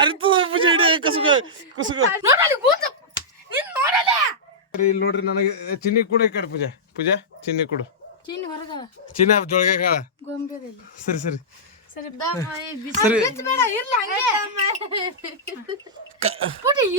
ಅರಿತದ ಪೂಜೆ ಇಡಿ ಕಸುಗ ಕಸುಗ ಇಲ್ಲಿ ನೋಡ್ರಿ ನನಗೆ ಚಿನ್ನಿ ಕೂಡ ಈ ಕಡೆ ಪೂಜೆ ಪೂಜೆ ಚಿನ್ನಿ ಕೊಡು ಚಿನ್ನ ಜೊಳಗೆ ಕಾಳ ಸರಿ ಸರಿ ಸರಿ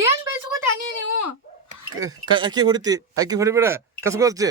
ಏನ್ ಬಯಸ್ಕೋತ ನೀವು ಅಕ್ಕಿ ಹೊಡಿತಿ ಅಕ್ಕಿ ಹೊಡಿಬೇಡ ಕಸ್ಕೋತಿ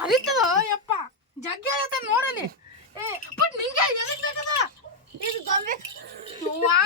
ಹರಿತದ ಯಪ್ಪ ಜಗ್ಗಿ ಆಗತ್ತ ನೋಡಲಿ ಬಟ್ ನಿಂಗೆ ಎದಕ್ ಬೇಕದ ಇದು ಗೊಂಬೆ ವಾ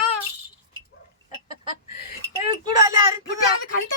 ಕೂಡ ಅಲ್ಲ ಹರಿತದ ಕಂಟ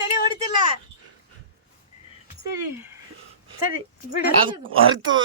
ತಲೆ ಹೊಡಿತಿಲ್ಲ ಸರಿ ಸರಿ ಬಿಡು ಹರಿತದ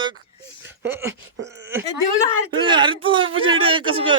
ದೇವ್ಳು ಹರಿತದ ಪೂಜೆ ಇಡಿ ಕಸುಗ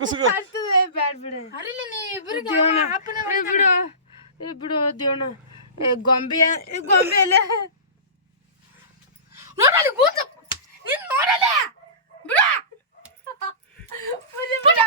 ಕಸುಗ ಹರಿತದ ಬ್ಯಾಡ ಬಿಡು ಹರಿಲಿ ನೀ ಇಬ್ಬರಿಗೆ ಅಪ್ಪನ ಬಿಡು ಬಿಡು ದೇವ್ಣ ಗೊಂಬೆ ಗೊಂಬೆ ಅಲ್ಲ ನೋಡಲಿ ಕೂತ ನೀನ್ ನೋಡಲಿ ಬಿಡ ಬಿಡ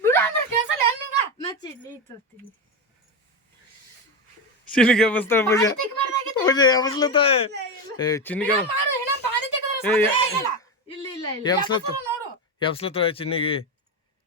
ಬಿಡ ಅಂದ್ರೆ ಕೆಲಸಲ್ಲ ನಿಂಗ ನಾ ಚಿನ್ನಿ ತರ್ತೀನಿ ಚಿನ್ನಿಗೆ ಬಸ್ತಾಳ ಪೂಜೆ ಪೂಜೆ ಬಸ್ಲತ್ತ ಏ ಚಿನ್ನಿಗೆ ಇಲ್ಲ ಇಲ್ಲ ಎಬ್ಸ್ಲತ್ತ ಎಬ್ಸ್ಲತ್ತ ಚಿನ್ನಿಗೆ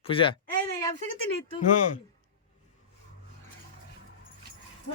ಪೂಜಾ ಎಬ್ಸಕತ್ತೀನಿ ಹ್ಞೂ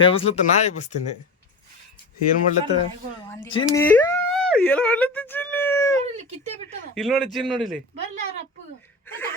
ಎಬ್ಸ್ಲತ್ತ ನಾ ಎಬ್ಬಿಸ್ತೀನಿ ಏನ್ ಮಾಡ್ಲತ್ತ ಚಿನ್ನಿ ಏನ್ ಮಾಡ್ಲತ್ತ ಚಿನ್ನಿ ಕಿತ್ತೆ ಬಿಟ್ಟದ ಇಲ್ಲಿ ನೋಡಿ ಚಿನ್ನಿ ನೋಡಿಲಿ ಬರ್ಲಿ ಅವ್ರ ಅಪ್ಪ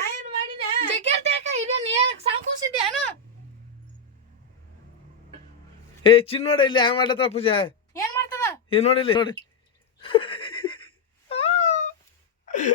ಏನು ಮಾಡಿನ ಜಗ್ಗರ್ದೇಕ ಇದೆ ನೀ ಸಾಂಕುಸಿದ್ದೆ ಅನು ಏ ಚಿನ್ನ ನೋಡಿ ಇಲ್ಲಿ ಹ್ಯಾಂಗ ಮಾಡ್ಲತ್ತ ಪೂಜಾ ಏನ್ ಮಾಡ್ತದ ಏನ್ ನೋಡಿಲಿ ನೋಡಿ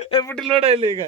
ಏ ಬಿಟ್ಟಿಲ್ ನೋಡ ಇಲ್ಲಿ ಈಗ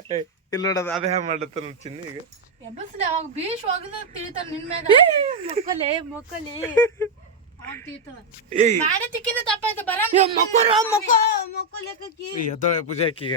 ಇಲ್ಲಿ ನೋಡದ ಅದೇ ಹ್ಯಾಂಗ ಮಾಡ್ಲತ್ತ ನೋಡಿ ಚಿನ್ನಿ ಈಗ ಎಬ್ಬಸ್ಲೆ ಅವಾಗ ಬೀಶ್ ಹೋಗದ ತಿಳಿತಾನ ನಿನ್ ಮ್ಯಾಗ ಮಕ್ಕಳೇ ಮಕ್ಕಳೇ ಅವಾಗ ತಿಳಿತದ ಮಾಡಿ ತಿಕ್ಕಿದ ತಪ್ಪಾಯ್ತು ಬರಂಗ ಮಕ್ಕಳು ಮಕ್ಕಳೇಕಿ ಎದ್ದಳ ಪೂಜೆ ಆಕಿಗ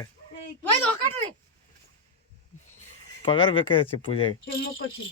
ಒಯ್ದು ಹೋಗಟ್ರಿ ಪಗಾರ ಬೇಕಾಯ್ತು ಪೂಜೆಗೆ ಮಕ್ಕಳು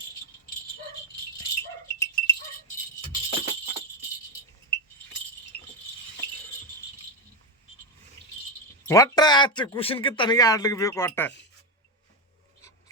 ಒಟ್ಟ ಆಚೆ ಖುಷಿನ್ಕಿ ತನಗೆ ಆಡ್ಲಿಕ್ಕೆ ಬೇಕು ಒಟ್ಟ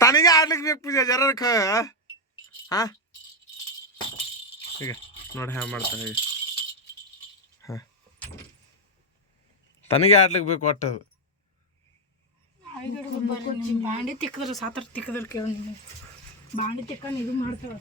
ತನಗೆ ಆಡ್ಲಿಕ್ಕೆ ಬೇಕು ಪೂಜೆ ಜರ ಹಾ ಈಗ ನೋಡಿ ಹ್ಯಾಂಗ ಮಾಡ್ತಾನೆ ಈಗ ಹಾ ತನಗೆ ಆಡ್ಲಿಕ್ಕೆ ಬೇಕು ಒಟ್ಟ ಅದು ಬಾಂಡಿ ತಿಕ್ಕದ್ರ ಸಾತ್ರ ತಿಕ್ಕದ್ರ ಕೇಳ ನೀನು ಬಾಂಡಿ ತಿಕ್ಕನ್ ಇದು ಮಾಡ್ತಾವ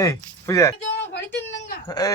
ಏಯ್ ಪೂಜೆ ಹೊಡಿತೀನಿ ನಂಗ ಏ